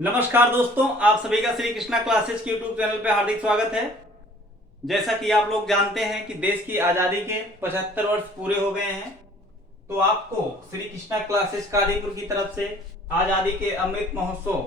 नमस्कार दोस्तों, आप सभी का श्री कृष्णा क्लासेस के यूट्यूब चैनल पे हार्दिक स्वागत है। जैसा कि आप लोग जानते हैं कि देश की आज़ादी के 75 वर्ष पूरे हो गए हैं, तो आपको श्री कृष्णा क्लासेस कादीपुर की तरफ से आज़ादी के अमृत महोत्सव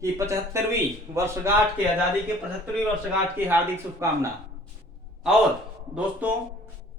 की 75वीं वर्षगांठ के आज़ादी के 75वीं वर्षगांठ की हार्दिक शुभकामना। और दोस्तों,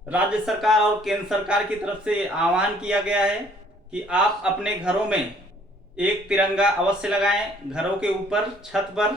राज्य सरकार और केंद्र सरकार की तरफ से आह्वान किया गया है कि आप अपने घरों में एक तिरंगा अवश्य लगाएं। घरों के ऊपर छत पर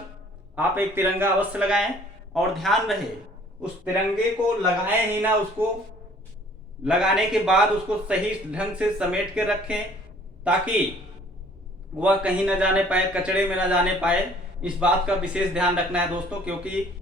आप एक तिरंगा अवश्य लगाएं और ध्यान रहे उस तिरंगे को लगाएं ही ना, उसको लगाने के बाद उसको सही ढंग से समेट के रखें ताकि वह कहीं न जाने पाए, कचड़े में न जाने पाए। इस बात का विशेष ध्यान रखना है दोस्तों, क्योंकि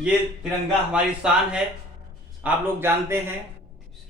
ये तिरंगा हमारी शान है। आप लोग जानते हैं,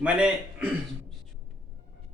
मैंने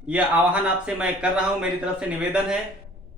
यह आह्वान आपसे मैं कर रहा हूं, मेरी तरफ से निवेदन है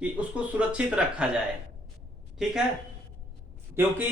कि उसको सुरक्षित रखा जाए, ठीक है। क्योंकि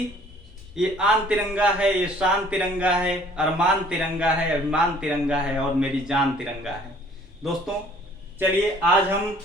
ये आन तिरंगा है, ये शान तिरंगा है, अरमान तिरंगा है, अभिमान तिरंगा है और मेरी जान तिरंगा है। दोस्तों चलिए, आज हम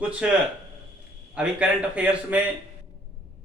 कुछ अभी करंट अफेयर्स में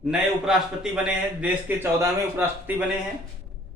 नए उपराष्ट्रपति बने हैं, देश के 14वें उपराष्ट्रपति बने हैं,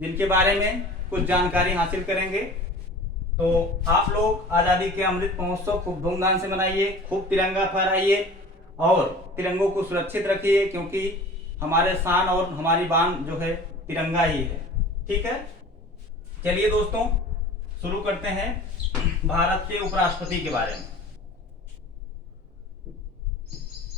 जिनके बारे में कुछ जानकारी हासिल करेंगे। तो आप लोग आज़ादी के अमृत महोत्सव खूब धूमधाम से मनाइए, खूब तिरंगा फहराइए और तिरंगों को सुरक्षित रखिए, क्योंकि हमारे शान और हमारी बान जो है तिरंगा ही है, ठीक है। चलिए दोस्तों, शुरू करते हैं भारत के उपराष्ट्रपति के बारे में।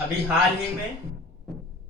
अभी हाल ही में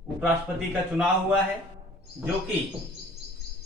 उपराष्ट्रपति का चुनाव हुआ है, जो कि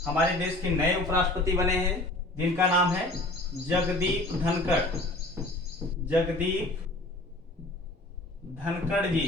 हमारे देश के नए उपराष्ट्रपति बने हैं, जिनका नाम है जगदीप धनखड़। जगदीप धनखड़ जी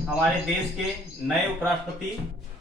हमारे देश के नए उपराष्ट्रपति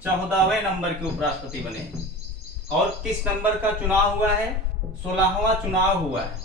14वें नंबर के उपराष्ट्रपति बने हैं। और किस नंबर का चुनाव हुआ है? 16वां चुनाव हुआ है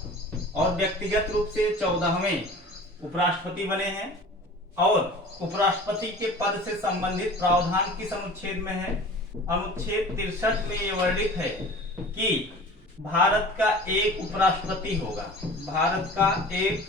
और व्यक्तिगत रूप से 14वें उपराष्ट्रपति बने हैं। और उपराष्ट्रपति के पद से संबंधित प्रावधान किस अनुच्छेद में है? अनुच्छेद 63 में यह वर्णित है कि भारत का एक उपराष्ट्रपति होगा। भारत का एक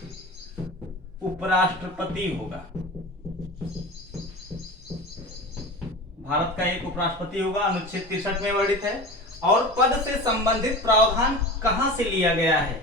उपराष्ट्रपति होगा। भारत का एक उपराष्ट्रपति होगा, अनुच्छेद 63 में वर्णित है। और पद से संबंधित प्रावधान कहां से लिया गया है?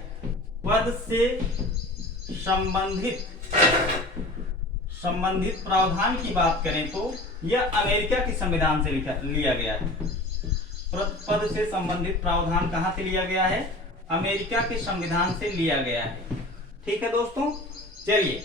पद से संबंधित प्रावधान की बात करें तो यह अमेरिका के संविधान से लिया गया है। पद से संबंधित प्रावधान कहां से लिया गया है? अमेरिका के संविधान से लिया गया है, ठीक है दोस्तों। चलिए,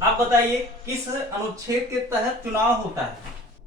आप बताइए किस अनुच्छेद के तहत चुनाव होता है?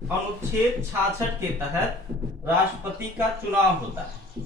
अनुच्छेद 66 के तहत राष्ट्रपति का चुनाव होता है,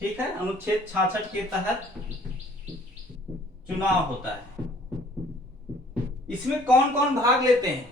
ठीक है। अनुच्छेद 66 के तहत चुनाव होता है। इसमें कौन कौन भाग लेते हैं?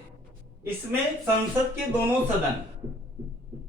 इसमें संसद के दोनों सदन,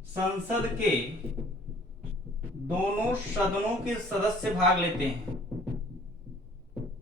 संसद के दोनों सदनों के सदस्य भाग लेते हैं।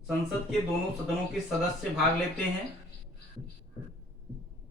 संसद के दोनों सदनों के सदस्य भाग लेते हैं।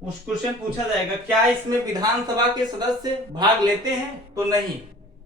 उस क्वेश्चन पूछा जाएगा, क्या इसमें विधानसभा के सदस्य भाग लेते हैं? तो नहीं।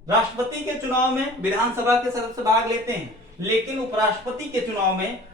राष्ट्रपति के चुनाव में विधानसभा के सदस्य भाग लेते हैं, लेकिन उपराष्ट्रपति के चुनाव में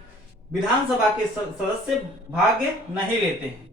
विधानसभा के सदस्य भाग नहीं लेते हैं,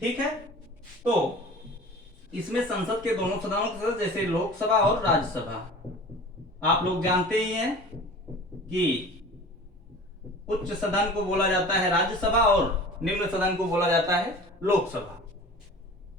ठीक है। तो इसमें संसद के दोनों सदनों के सदस्य, जैसे लोकसभा और राज्यसभा, आप लोग जानते ही हैं कि उच्च सदन को बोला जाता है राज्यसभा और निम्न सदन को बोला जाता है लोकसभा।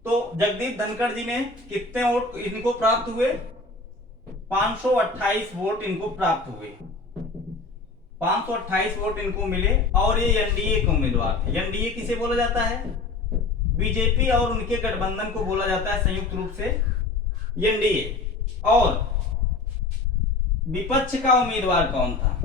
तो जगदीप धनखड़ जी ने कितने वोट इनको प्राप्त हुए? 528 वोट इनको प्राप्त हुए। 528 वोट इनको मिले और ये एनडीए के उम्मीदवार थे। एनडीए किसे बोला जाता है? बीजेपी और उनके गठबंधन को बोला जाता है संयुक्त रूप से एनडीए। और विपक्ष का उम्मीदवार कौन था?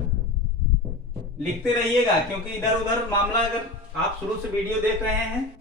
लिखते रहिएगा, क्योंकि इधर उधर मामला, अगर आप शुरू से वीडियो देख रहे हैं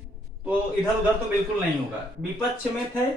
तो इधर उधर तो बिल्कुल नहीं होगा। विपक्ष में थे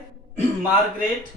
मार्गरेट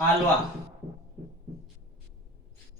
आल्वा,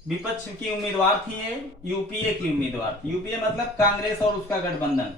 विपक्ष की उम्मीदवार थी। ये यूपीए की उम्मीदवार थी। यूपीए मतलब कांग्रेस और उसका गठबंधन।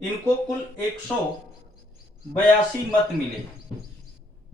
इनको कुल 182 मत मिले।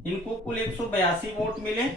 इनको कुल 182 वोट मिले,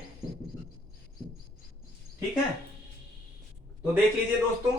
ठीक है। तो देख लीजिए दोस्तों,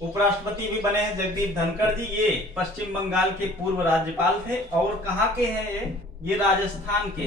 उपराष्ट्रपति भी बने हैं जगदीप धनखड़ जी। ये पश्चिम बंगाल के पूर्व राज्यपाल थे और कहाँ के हैं ये राजस्थान के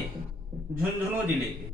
झुंझुनू जिले के,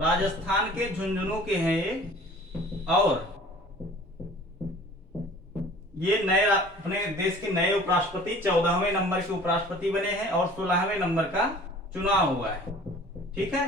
राजस्थान के झुंझुनू के हैं ये। और ये नए अपने देश के नए उपराष्ट्रपति 14वें नंबर के उपराष्ट्रपति बने हैं और 16वें नंबर का चुनाव हुआ है। ठीक है,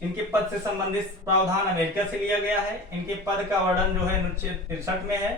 इनके पद से संबंधित प्रावधान अमेरिका से लिया गया है। इनके पद का वर्णन जो है अनुच्छेद 63 में है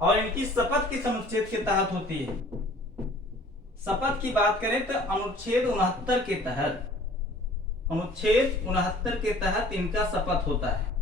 और इनकी शपथ किस अनुच्छेद के तहत होती है? शपथ की बात करें तो अनुच्छेद 69 के तहत, अनुच्छेद 69 के तहत इनका शपथ होता है।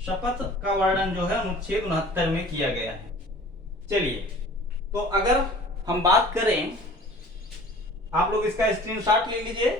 शपथ का वर्णन जो है अनुच्छेद 69 में किया गया है। चलिए, तो अगर हम बात करें, आप लोग इसका स्क्रीनशॉट ले लीजिए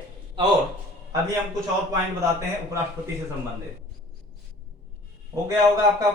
और अभी हम कुछ और पॉइंट बताते हैं उपराष्ट्रपति से संबंधित। हो गया होगा आपका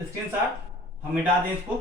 स्क्रीनशॉट, हम मिटा दें इसको।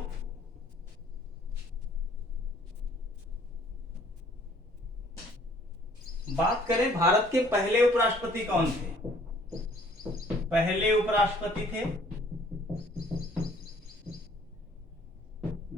बात करें भारत के पहले उपराष्ट्रपति कौन थे? पहले उपराष्ट्रपति थे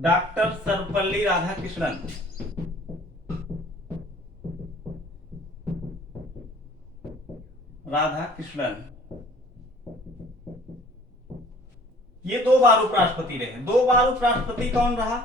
डॉक्टर सर्वपल्ली राधाकृष्णन। राधाकृष्णन ये 2 बार उपराष्ट्रपति रहे। 2 बार उपराष्ट्रपति कौन रहा?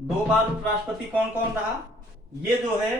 दो बार उपराष्ट्रपति कौन कौन रहा? ये जो है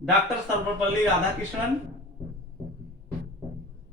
डॉक्टर सर्वपल्ली राधाकृष्णन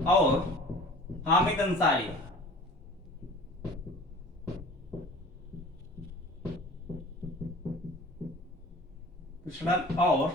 और हामिद अंसारी। कृष्णन और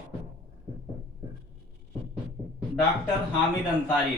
डॉक्टर हामिद अंसारी।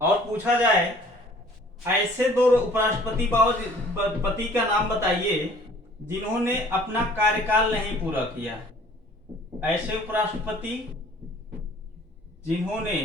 और पूछा जाए ऐसे 2 उपराष्ट्रपति पति का नाम बताइए जिन्होंने अपना कार्यकाल नहीं पूरा किया। ऐसे उपराष्ट्रपति जिन्होंने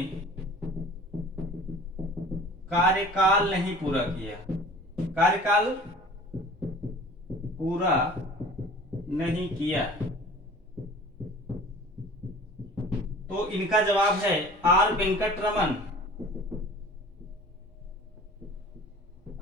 कार्यकाल नहीं पूरा किया, कार्यकाल पूरा नहीं किया, तो इनका जवाब है आर वेंकट रमन।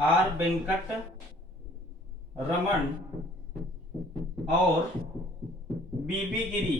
आर वेंकट रमन और बीबी गिरी।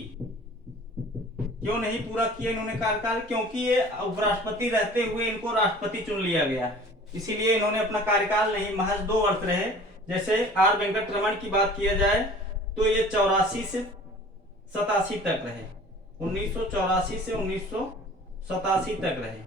क्यों नहीं पूरा किया इन्होंने कार्यकाल? क्योंकि ये उपराष्ट्रपति रहते हुए इनको राष्ट्रपति चुन लिया गया, इसीलिए इन्होंने अपना कार्यकाल नहीं, महज 2 वर्ष रहे। जैसे आर वेंकट रमन की बात किया जाए तो ये 84 से 87 तक रहे, 1984 से 1987 तक रहे।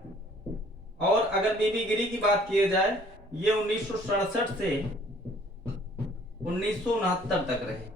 और अगर बीबी गिरी की बात की जाए, ये 1967 से 1969 तक रहे।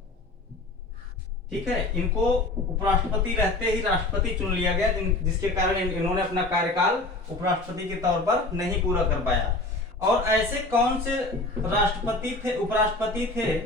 ठीक है, इनको उपराष्ट्रपति रहते ही राष्ट्रपति चुन लिया गया, जिसके कारण इन्होंने अपना कार्यकाल उपराष्ट्रपति के तौर पर नहीं पूरा कर पाया। और ऐसे कौन से राष्ट्रपति थे, उपराष्ट्रपति थे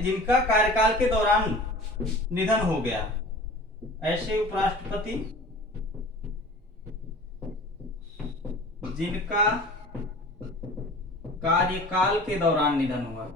जिनका कार्यकाल के दौरान निधन हो गया? ऐसे उपराष्ट्रपति जिनका कार्यकाल के दौरान निधन हुआ।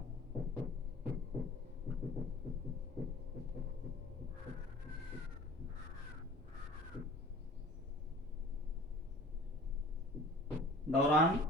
दौरान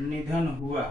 निधन हुआ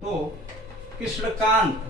तो कृष्णकांत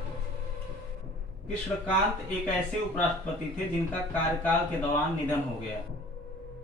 एक ऐसे उपराष्ट्रपति थे जिनका कार्यकाल के दौरान निधन हो गया।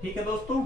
ठीक है दोस्तों,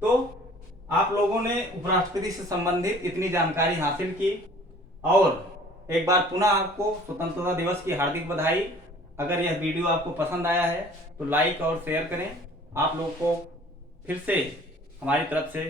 तो आप लोगों ने उपराष्ट्रपति से संबंधित इतनी जानकारी हासिल की और एक बार पुनः आपको स्वतंत्रता दिवस की हार्दिक बधाई। अगर यह वीडियो आपको पसंद आया है तो लाइक और शेयर करें। आप लोग को फिर से हमारी तरफ से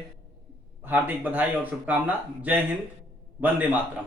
हार्दिक बधाई और शुभकामना। जय हिंद, वंदे मातरम।